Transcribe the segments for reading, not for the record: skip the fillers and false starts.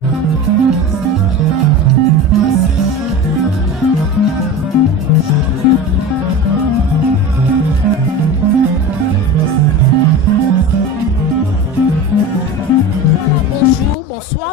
Bonsoir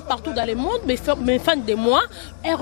partout dans le monde, mes fans de moi, c'est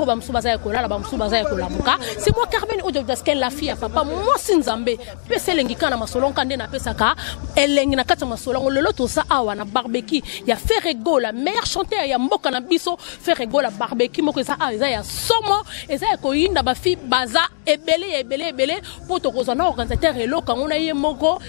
moi Carmen Odjodasken, la fille à papa, moi Sinzambe, PC Lengikana Masolon, Kandena Pesaka, Elengina Katamasolon, le loto sa awana barbecue, il y a Ferrego, la meilleure chanteuse, il y a Mbokana Biso, Ferrego, la barbecue, Mokosa, il y a Somo, et ça, il y a Bafi, Baza, Ebele, pour te rejoindre, organisateur et l'eau, quand on a eu Moko,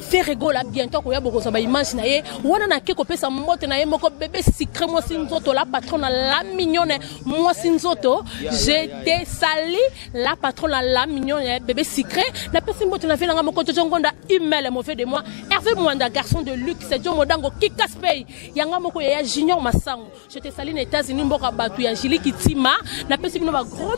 Ferrego, la bientôt, il y a beaucoup de image, on a quelque chose à monter, Moko, bébé, secret, moi, Sinzoto, la patronne, la mignonne, moi, Sinzoto, j'étais sali, la patronne, la mignonne, bébé, secret, la personne, moi, tu n'as fait la Moko, tu as email, mauvais de moi, Hervé Mwanda, garçon de luxe, c'est John Modango, Kikaspey, Yanga Moko, Yaya Junior Massango, j'étais sali, les États-Unis, Mboka Batu, Yajili Kitima, la personne, gros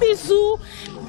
bisous,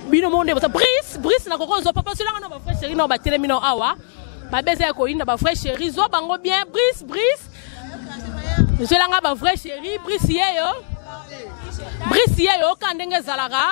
Brice, na koko zo papa cela na ba frère chéri na ba telemino awa ba beza ko ina ba frère chéri zo bango bien Brice je la nga ba frère chéri Brice yeyo kandenge zalaga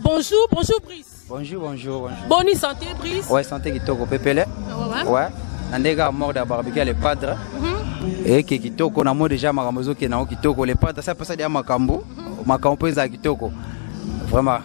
bonjour Brice bonjour bonne santé Brice ouais santé kitoko pepele ouais ndega mort da barbecue le padre et que kitoko na mo déjà makamozo ke na kitoko le padre ça passe dia makambo za kitoko vraiment.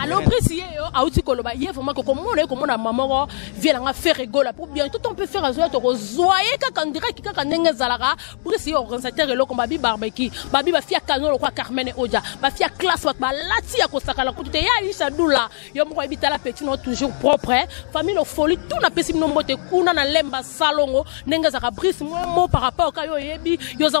Alors, Brice, Aouti Koloba, il faut que comme maman vient à faire rigoler pour bien tout on peut faire un joyeux zoyer quand on dirait qu'il y a un zalara Brice organisateur et le combat barbecue babi ba fia canon le quoi Carmen Oja ba fia classe ba lati à Kosaka la côté ya Isha Doula yo mo habita la petite non toujours propre famille le folie tout na pesi no mote kuna na lemba salongo nenga zaka Brice mo par rapport ka yo yebi yo za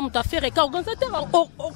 muta faire ka organisateur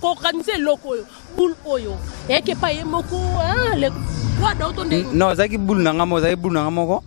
organiser loko boule oyo et que pas yemoko hein non, zaki boule nangamo, zaki boule nangamo.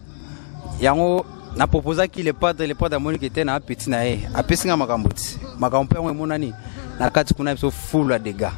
Yango na proposa ki le padre amoni qui était na petit na e. Apesi nga makambuti. Makampe ngo monani. Na kati kuna biso full à dégâts.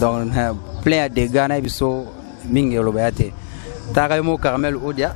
Donc plein à dégâts na biso mingi lobayate. Taraymo Carmel Odia.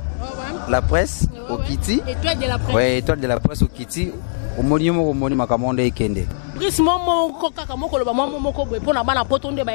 La presse au Kiti. Étoile de la presse. Ouais, étoile de la presse au Kiti. Au moni makamonde ekende. Brice momo kaka moko lo ba momo moko boy pona bana potonde ba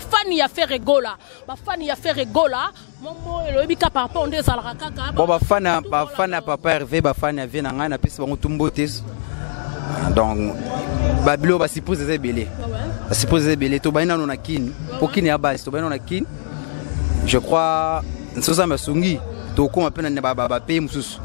fani ya faire rigola momo lo ka par rapport onde sala kaka bon ba fana papa Hervé ba fani ya vena ngana pesi ba mutumbote donc babilo ba suppose belé ba suppose belé to baina na kin pokini ya base to baina na kin je crois nsoza masungi to ko mapena ne ba pe mususu.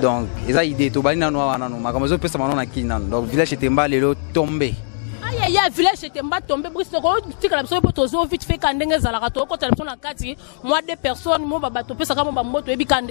Donc, ils ont idée, tout le monde a dit que donc, le village était tombé. Aïe, village était tombé. Brice, tu as vite fait quand tu as moi, des personnes, moi, tu peux savoir que tu as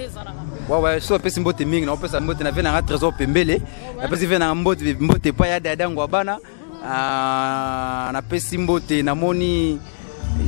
ouais, so pesi mbote mingi na pesa mbote na vena trésor pembele na pesi vena mbote pa ya dada ngwabana na pesi mbote na moni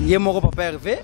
yemoko papa Hervé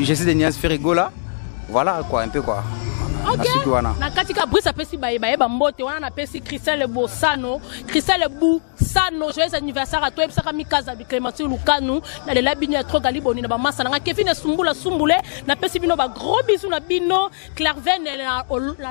j'essaie de niaise faire rigola voilà quoi un peu quoi. Ok. Na katika Brice apesi ba mbote wana na pesi Christelle Bosano joyeux anniversaire à toi ebisaka mikaza bi Clémentine Lukanu na lela bino ya trop galiboni na ba masa na Kevin Sumbule na pesi bino ba gros bisous na bino Clairven na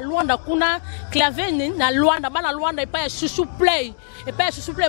Luanda kuna Clairven na Luanda bana Luanda epa ya Chouchou Play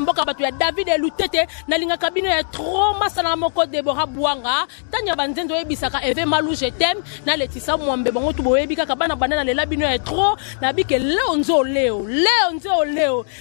mboka batu ya David et Lutete na linga kabino ya trop masa na moko Deborah Bouanga tanya banzendo ebisaka Eve Malou je t'aime na Letisa Mwambe bango tu boyebika kabana na lela bino ya trop na bike Leo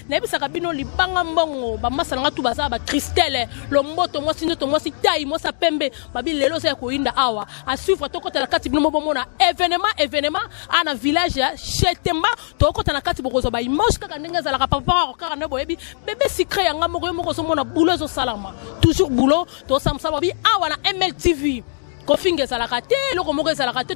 na bisaka bino libanga mbongo ba masala tu baza ba Christelle lomboto moi sinzo moi si taille moi sa pembe babi lelo sa ko inda awa a suivre to kota la kati bino mo na événement ana village ya Chetemba to kota na kati bokozo ba image kaka ndenge za la papa kaka na boyebi bébé secret ya ngamo so mona boulot zo salama toujours boulot to samsa babi awa na MLTV kofinge salaka te loko moko salaka te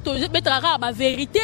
to betaka ba vérité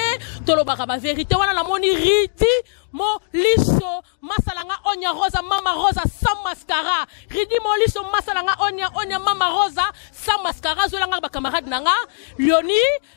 to lobaka ba vérité wana la moni riti mo liso masalanga onya rosa mama rosa sans mascara ridi mo liso masalanga onya mama rosa sans mascara zolanga ba camarade nanga Lioni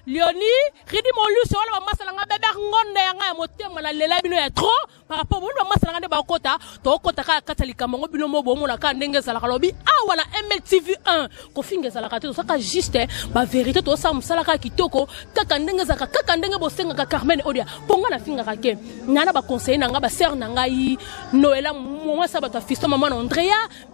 ridi mo liso wala masalanga bébé ngonde yanga ya motema na lela bino ya trop par rapport à moi ça ba kota to kota ka katalika mongo bino mo bomo na ka ndenge za la kalobi awa na MLTV1 ko finge za la ka to saka juste ba vérité to sa musala ka kitoko kaka ndenge za kaka ndenge bo senga ka Carmen Odia ponga na finga ka ke nana ba conseiller na nga ba sœur na ngai Noëlla moi ça ba ta fiston maman Andrea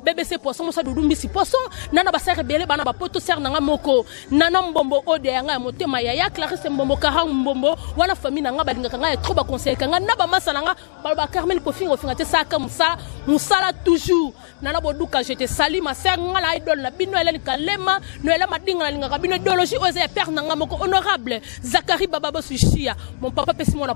BBC poisson mo sa dudumbi si poisson nana ba sœur belé bana ba poto sœur na nga moko nana mbombo Odia nga motema ya Clarisse mbombo ka mbombo wana famille na nga ba linga ka nga trop ba conseiller ka nga na ba masala nga ba Carmen ko finga finga te saka musala toujours nana boduka je te sali ma sœur nga la idole na bino Hélène Kalema Noëlla madinga na linga ka bino idéologie oza père na nga moko honorable Zakari Baba Sushia mon papa pesi mon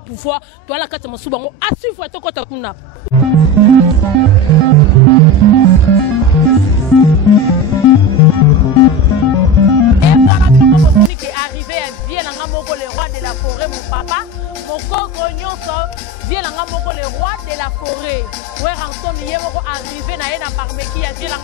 pouvoir toi la kata masuba ngo a suivre to kota kuna qui est arrivé vient la moko le roi de la forêt mon papa mon coco nyonso vient la moko le roi de la forêt ouais Anton yemoko arrivé na ena barbecue ya vient la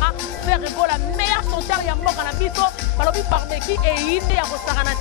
faire la meilleure chanteur ya mboka na biso balobi barbecue et inde ya kosakana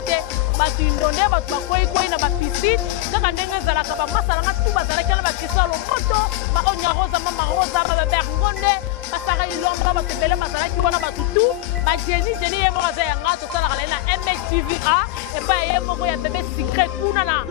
te batu indonde batu bakoi na ba piscine kaka ndenge zalaka ba masala nga tu bazalaki na ba kisalo moto ba onya rosa mama rosa ba bergonde basara ilomba batebele bazalaki wana batutu ba jeni yemoko za ya ngato sala na MLTV1 et pas yemoko ya bébé secret kuna na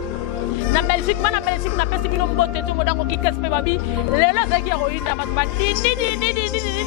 Belgique na pesi bino mbote to modango ki kespe babi lelo zaki ya roinda batu ba ni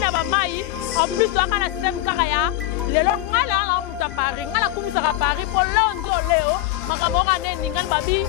na ba mai en plus to kana système karaya lelo ngala la muta Paris ngala kumisa ka Paris po londo leo makabo ngane ningal babi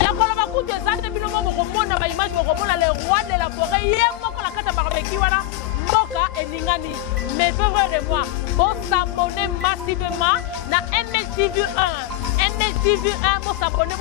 ya kola ba kutu ezate bino mo ko mona ba image ko mona le roi de la forêt yemoko la kata barbecue wana mboka eningani mais faveur de moi bon s'abonner massivement na MLTV1 pour s'abonner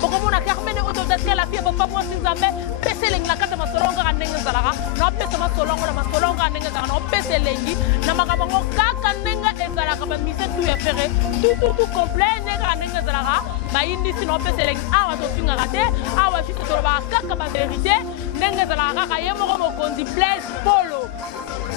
pour que mon Carmen Odia la fille papa moi si jamais pese lengi la kata masolonga ndenge zalaka na pese masolonga na masolonga ndenge zalaka na pese lengi na makambo kaka ndenge ezalaka ba mise tout ya ferré tout complet ndenge zalaka ba indi sino pese lengi awa to finga raté awa juste to ba kaka ba vérité ndenge zalaka kaka yemoko mokonzi Blaise Polo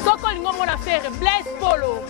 soko lingo mona faire Blaise Polo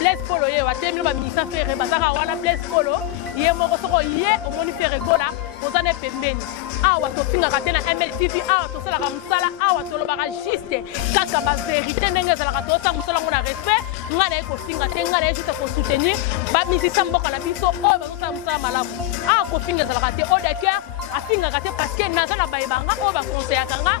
ye wa temino ba ministre faire bazaka wana Blaise Polo ye moko soko ye omoni faire gola ozane pembeni awa to finga raté na MLTV awa to sala musala awa to lobaka juste kaka ba vérité ndenge zalaka to sa musala ngona respect ngana ko finga te ngana juste ko soutenir ba misisa mboka na biso o ba to musala malamu awa ko finga zalaka te o de cœur a finga raté parce que naza na baibanga o ba conseiller kanga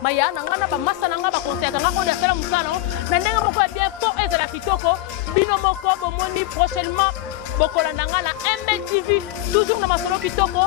maya na ngana ba masa na nga ba conseiller kanga o de sala musala na ndenge moko bien to ezala kitoko bino moko bomoni prochainement bokola nanga na MLTV toujours na masolo kitoko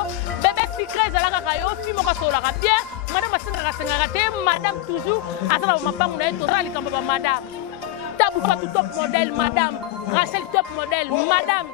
bébé secret ezalaka kayo fi moko solaka bien madame asengaka te madame toujours azala mapangu na ye tozala likambo ba madame Tabu Fatou top modèle madame Rachel top modèle madame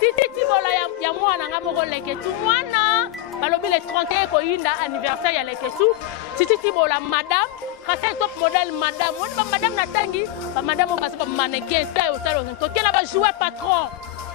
Titi bola ya mwana nga moko leketu mwana balobi le 31 ko yinda anniversaire ya leketu Titi bola madame Rachel top modèle madame woni ba madame na tangi ba madame ba ba mannequin tayo talo to kela ba jouer patron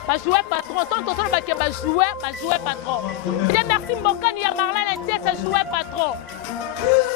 tant ba jouer patron Dieu merci Mbokani ya Marlène était ce jouer patron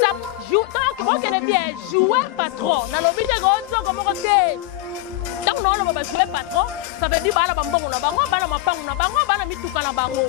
ça joue tant que vous bien jouer patron na lobi de gonzo comme côté donc non le ba jouer patron ça veut dire bala bambongo na bango bala mapango na bango bala mituka na bango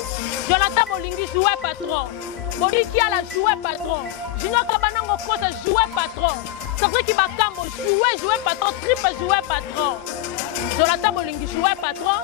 Jonathan Bolingi jouer patron Boliki ala jouer patron Junior Kabanango Kota jouer patron c'est vrai qu'il va cambo jouer patron triple jouer patron Jonathan Bolingi jouer patron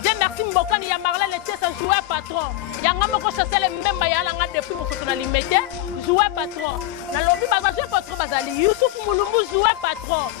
Dieu merci Mbokani ya Marlène était ce joueur patron. Yanga moko chasser les même ya la nga depuis mo soto na limité joueur patron. Na lobby ba joueur patron bazali Youssouf Mulumbu joueur patron.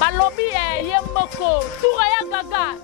Ba lobby yemoko Touraya Gaga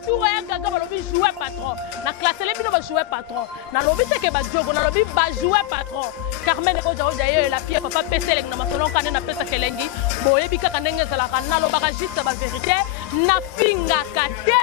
ba lobby joueur patron. Na classe les bino ba joueur patron. Na lobby te ke ba jogo na lobby ba joueur patron. Carmen Odia ye la fille papa pese leng na masolon kana na pesa kelengi. Boyebi kaka ndenge zala kana lo ba juste ba vérité na finga kate.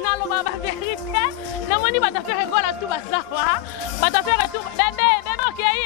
Nalo ba vérité na moni ba ta faire gola tout basawa ba ta faire tout bébé okay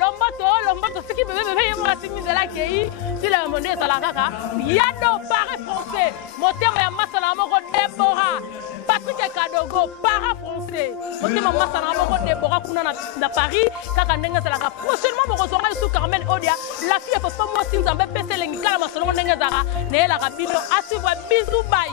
lomboto siki bébé mo asimi de la kei si la monde est la kaka yado paré français moteur ya masala moko Deborah Patrick Kadogo para français moteur masala moko Deborah kuna na Paris kaka ndenge za la prochainement mo kozonga sous Carmen Odia la fille papa moi sinzambe pese lengi kala masala ndenge za na la rabino asibwa bisou bye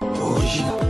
original.